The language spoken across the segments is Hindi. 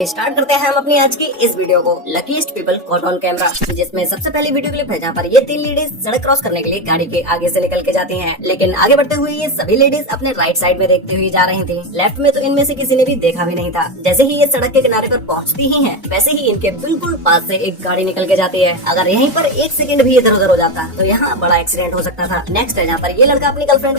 स्टार्ट करते हैं हम अपनी आज की इस वीडियो को luckiest people caught on camera, जिसमें सबसे पहली वीडियो क्लिप है जहाँ पर ये 3 लेडीज सड़क क्रॉस करने के लिए गाड़ी के आगे से निकल के जाती हैं। लेकिन आगे बढ़ते हुए ये सभी लेडीज अपने राइट साइड में देखती हुई जा रही थी। लेफ्ट में तो इनमें से किसी ने भी देखा भी नहीं था। जैसे ही ये सड़क के किनारे पर पहुँचती ही है, वैसे ही इनके बिल्कुल पास से एक गाड़ी निकल के जाती है। अगर यहीं पर 1 सेकंड भी इधर उधर हो जाता तो यहाँ बड़ा एक्सीडेंट हो सकता था। नेक्स्ट है जहाँ पर ये लड़का अपनी गर्लफ्रेंड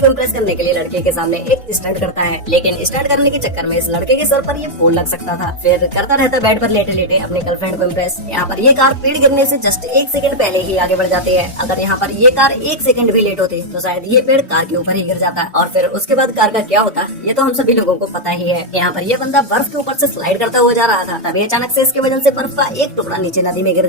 को इम्प्रेस करने के लिए लड़के के सामने एक स्टंट करता है, लेकिन स्टंट करने के चक्कर में इस लड़के के सर पर ये फूल लग सकता था। फिर करता रहता बेड पर लेटे लेटे अपनी गर्लफ्रेंड को इम्प्रेस। यहाँ पर ये कार पेड़ गिरने से जस्ट 1 सेकंड पहले ही आगे बढ़ जाती है। अगर यहाँ पर ये कार 1 सेकंड भी लेट होती तो शायद ये पेड़ कार के ऊपर ही गिर जाता। और फिर उसके बाद कार का क्या होता ये तो हम सभी लोगों को पता ही है। यहाँ पर ये बंदा बर्फ के ऊपर से स्लाइड करता हुआ जा रहा था, तभी अचानक से इसके वजन से बर्फ का एक टुकड़ा नीचे नदी में गिर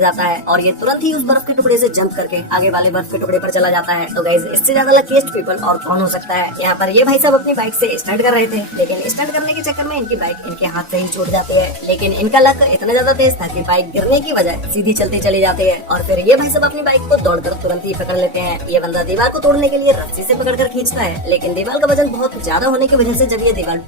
जाता है और ये तुरंत ही उस बर्फ के टुकड़े से जंप करके आगे वाले बर्फ के टुकड़े पर चला जाता है। तो गाइस, इससे ज्यादा लकीस्ट पीपल और कौन हो सकता है। यहाँ पर ये भाई साहब अपनी बाइक से स्टंट कर रहे थे, लेकिन स्टंट करने के चक्कर में इनकी बाइक इनके हाथ से ही छूट जाती है। लेकिन इनका लक इतना ज्यादा तेज था कि बाइक गिरने की बजाय सीधी चलते चली जाती है। और फिर ये भाई सब अपनी बाइक को दौड़कर तुरंत ही पकड़ लेते हैं। ये बंदा दीवार को तोड़ने के लिए रस्सी से पकड़कर खींचता है, लेकिन दीवार का वजन बहुत ज्यादा होने की वजह से जब ये दीवार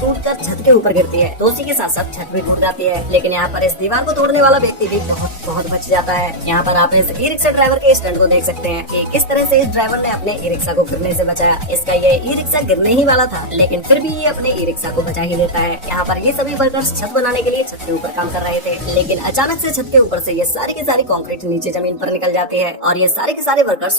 टूटकर छत के ऊपर गिरती है तो उसी के साथ साथ छत भी टूट जाती है। लेकिन यहाँ पर इस दीवार को तोड़ने वाला व्यक्ति भी बहुत बच जाता है। यहाँ पर आप इस ई रिक्शा ड्राइवर के स्टंट को देख सकते हैं कि किस तरह से इस ड्राइवर ने अपने ई रिक्शा को गिरने से बचाया। इसका ये ई रिक्शा गिरने ही वाला था, लेकिन फिर भी ये अपने ई रिक्शा को बचा ही देता है। यहाँ पर ये सभी वर्कर्स छत बनाने के लिए छत के ऊपर काम कर रहे थे, लेकिन अचानक से छत के ऊपर से ये सारी की सारी कंक्रीट नीचे जमीन पर निकल जाती है और ये सारे के सारे वर्कर्स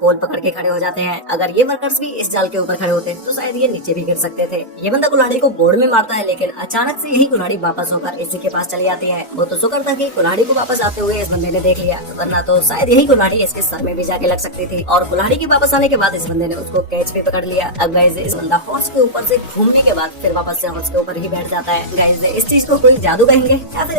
पोल पकड़ के खड़े हो जाते हैं। अगर ये वर्कर्स भी इस जाल के ऊपर खड़े होते तो शायद ये नीचे भी गिर सकते थे। ये बंदा कुल्हाड़ी को बोर्ड में मारता है, लेकिन अचानक से यही कुल्हाड़ी वापस होकर इसी के पास चली जाती है। वो तो शुक्र था कि कुल्हाड़ी को वापस आते हुए इस बंदे ने देख लिया, वरना तो शायद यही कुल्हाड़ी इसके सर में भी जाके लग सकती थी। और कुल्हाड़ी के वापस आने के बाद इस बंदे ने उसको कैच पे पकड़ लिया। अब गाइस, इस बंदा हॉर्स के ऊपर से घूमने के बाद फिर वापस से हॉर्स के ऊपर ही बैठ जाता है। गाइस, इस चीज को कोई जादू कहेंगे या फिर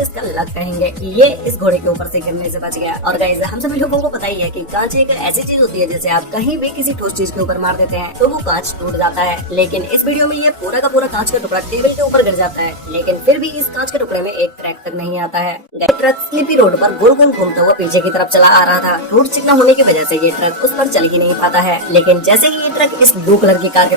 इसका लक कहेंगे कि ये इस घोड़े के ऊपर से गिरने से बच गया। और गाइस, हम सभी लोगों को पता ही है कि कांच एक ऐसी चीज होती है जैसे आप कहीं भी किसी ठोस चीज के ऊपर मार देते हैं तो वो कांच टूट जाता है। लेकिन इस वीडियो में ये पूरा का पूरा कांच का टुकड़ा टेबल के ऊपर गिर जाता है, लेकिन फिर भी इस कांच के टुकड़े में एक क्रैक तक नहीं आता है। ट्रक स्लिपी रोड पर गोल गोल घूमता हुआ पीछे की तरफ चला आ रहा था। रोड चिकना होने की वजह से ये ट्रक उस पर चल ही नहीं पाता है। लेकिन जैसे ही ये ट्रक इस ब्लू कलर की कार के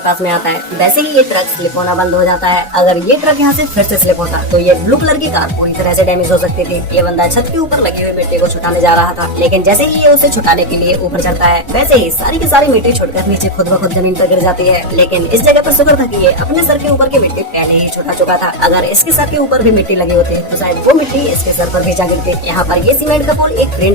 पास में आता है, वैसे ही ये ट्रक स्लिप होना बंद हो जाता है। अगर ये ट्रक यहाँ से फिर से स्लिप होता तो ये ब्लू कलर की कार पूरी तरह से डैमेज हो सकती थी। ये बंदा छत के ऊपर लगी हुई मिट्टी को छुटाने जा रहा था, लेकिन जैसे ही ये उसे छुटाने के लिए ऊपर चढ़ता है, वैसे ही सारी की सारी मिट्टी छुटकर नीचे खुद ब खुद जमीन पर गिर जाती है। लेकिन इस जगह पर शुक्र था कि ये अपने सर के ऊपर की मिट्टी पहले ही छुटा चुका था। अगर इसके सर के ऊपर भी मिट्टी लगी होती तो शायद वो मिट्टी इसके सर पर भी जा गिरती। यहाँ पर ये सीमेंट का पुल एक ट्रेन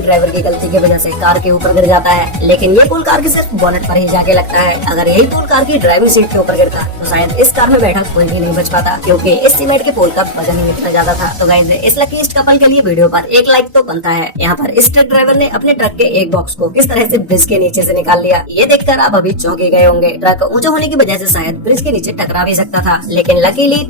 ड्राइवर की गलती की वजह से कार के ऊपर गिर जाता है, लेकिन ये पुल कार के सिर्फ बोनेट पर ही जाके लगता है। अगर यही पुल कार की ड्राइविंग सीट के ऊपर गिरता तो शायद इस कार में बैठा कोई भी नहीं बच पाता, क्योंकि इस सीमेंट के पुल का वजन ही इतना ज्यादा था। तो गाइस, इस लकीस्ट कपल के लिए वीडियो पर 1 लाइक तो बनता है। यहाँ पर इस ट्रक ड्राइवर ने अपने ट्रक के एक बॉक्स को किस तरह से ब्रिज के नीचे से निकाल लिया, ये देखकर आप अभी चौंक गए होंगे। ट्रक ऊंचा होने की वजह से शायद ब्रिज के नीचे टकरा भी सकता था, लेकिन लकीली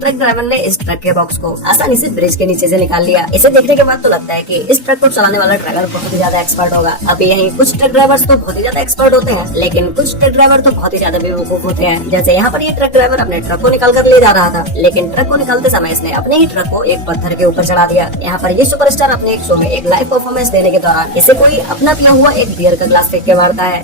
ट्रक ड्राइवर ने इस ट्रक के बॉक्स को आसानी से ब्रिज के नीचे से निकाल लिया। इसे देखने के बाद तो लगता है कि इस ट्रक को चलाने वाला ड्राइवर बहुत ही ज्यादा एक्सपर्ट होगा। अभी यही कुछ ट्रक ड्राइवर्स तो बहुत ही ज्यादा एक्सपर्ट होते हैं, लेकिन कुछ ट्रक ड्राइवर तो बहुत ही ज्यादा बेवकूफ होते हैं। जैसे यहाँ पर ये ट्रक ड्राइवर अपने ट्रक को निकाल कर ले जा रहा था, लेकिन ट्रक को निकालते समय इसने अपने ही ट्रक को एक पत्थर के ऊपर चढ़ा दिया। यहाँ पर ये सुपरस्टार अपने एक शो में एक लाइव परफॉर्मेंस देने के दौरान इसे कोई अपना पिया हुआ एक बियर का ग्लास फेंक के मारता है,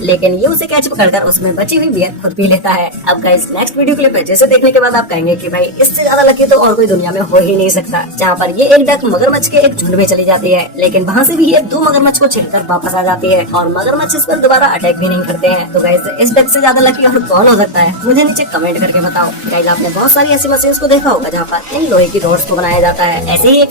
लेकिन ये उसे कैच पकड़कर उसमें बची हुई बियर खुद पी लेता है। अब गाइस, नेक्स्ट वीडियो क्लिप है जिसे देखने के बाद आप कहेंगे कि भाई इससे ज्यादा लकी तो और कोई दुनिया में हो ही नहीं सकता। जहाँ पर ये एक डक मगरमच्छ के एक झुंड में चली जाती है, लेकिन वहाँ से भी ये 2 मगरमच्छ को छीनकर वापस आ जाती है और मगरमच्छ इस पर दोबारा अटैक भी नहीं करते हैं। तो गाइस, इस डक से ज्यादा लकी और कौन हो सकता है, मुझे नीचे कमेंट करके बताओ। गाइस, आपने बहुत सारी ऐसी मशीन को देखा होगा जहाँ पर इन लोहे की रोड्स को बनाया जाता है। ऐसे ही एक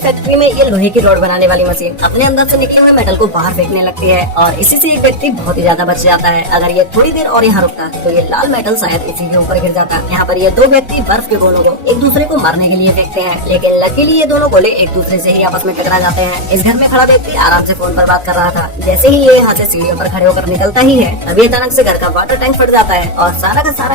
फैक्ट्री में ये लोहे की रोड बनाने वाली मशीन अपने अंदर से निकले हुए मेटल को बाहर फेंकने लगती है और इसी से एक व्यक्ति बहुत ही ज्यादा बच जाता है। अगर ये थोड़ी देर और यहाँ रुकता तो ये लाल मेटल शायद इसी के ऊपर गिर जाता। यहाँ पर ये 2 व्यक्ति बर्फ के गोलों को एक दूसरे को मारने के लिए फेंकते हैं, लेकिन लकीली ये दोनों गोले एक दूसरे से ही आपस में टकरा जाते हैं। इस घर में खड़ा व्यक्ति आराम से फोन पर बात कर रहा था। जैसे ही ये यहाँ से सीढ़ियों पर खड़े होकर निकलता ही है, तभी अचानक से घर का वाटर टैंक फट जाता है और सारा का सारा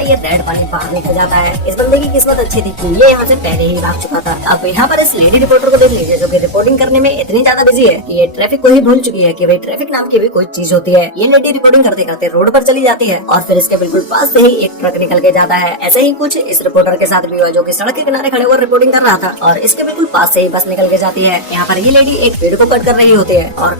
ये रेड पानी बाहर निकल जाता है। इस बंदे की किस्मत अच्छी थी कि ये यहाँ से पहले ही भाग चुका था। अब यहाँ पर इस लेडी रिपोर्टर को देख लीजिए, जो कि रिपोर्टिंग करने में इतनी ज्यादा बिजी है कि ये ट्रैफिक को ही भूल चुकी है कि भाई ट्रैफिक नाम की भी कोई चीज होती है। ये लेडी रिपोर्टिंग करते करते रोड पर चली जाती है और फिर इसके बिल्कुल पास से ही एक ट्रक निकल के जाता है। ऐसे ही कुछ इस रिपोर्टर के साथ भी हुआ, जो कि सड़क के किनारे खड़े होकर रिपोर्टिंग कर रहा था और इसके बिल्कुल पास से ही बस निकल के जाती है। यहाँ पर ये लेडी एक पेड़ को कट कर रही होती है और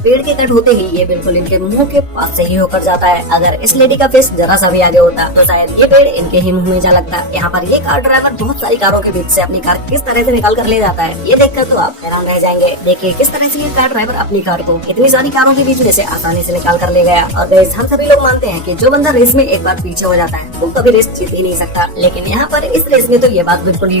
पेड़ के कट होते ही ये बिल्कुल इनके मुंह के पास से ही होकर जाता है। अगर इस लेडी का फेस जरा सा भी आगे होता तो शायद ये पेड़ इनके ही मुंह में जा लगता। यहाँ पर ये कार ड्राइवर बहुत सारी कारों के बीच से अपनी कार किस तरह से निकाल कर ले जाता है, ये देखकर तो आप हैरान रह जाएंगे। देखिए किस तरह से ये कार ड्राइवर अपनी कार को इतनी सारी कारों के बीच में से आसानी से निकाल कर ले गया। और गाइस हम सभी लोग मानते हैं कि जो बंदा रेस में एक बार पीछे हो जाता है वो कभी रेस जीत ही नहीं सकता, लेकिन यहाँ पर इस रेस में तो ये बात बिल्कुल ही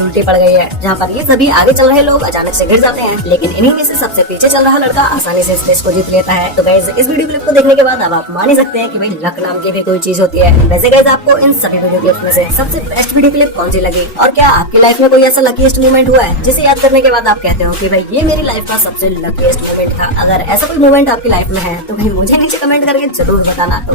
उल्टी पड़ गई है, जहाँ पर ये सभी आगे चल रहे लोग अचानक से गिर जाते हैं, लेकिन इन्हीं में से सबसे पीछे चल रहा लड़का आसानी से इस रेस को जीत लेता है। तो गाइस इस वीडियो क्लिप को देखने के बाद अब आप मान ही सकते हैं कि भाई लक नाम की भी कोई चीज होती है। वैसे गाइस आपको इन सभी वीडियो क्लिप में से सबसे बेस्ट वीडियो क्लिप कौन सी लगी, और क्या आपकी लाइफ में कोई ऐसा लकीस्ट मोमेंट हुआ है जिसे याद करने के बाद आप कहते हो कि भाई ये मेरी लाइफ का सबसे लकीस्ट मोमेंट था? अगर ऐसा कोई मोमेंट आपकी लाइफ में है तो भाई मुझे नीचे कमेंट करके जरूर बताना। तो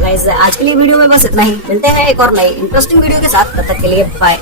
गाइस आज के लिए वीडियो में बस इतना ही, मिलते हैं एक और नई इंटरेस्टिंग वीडियो के साथ, तब तक के लिए बाय।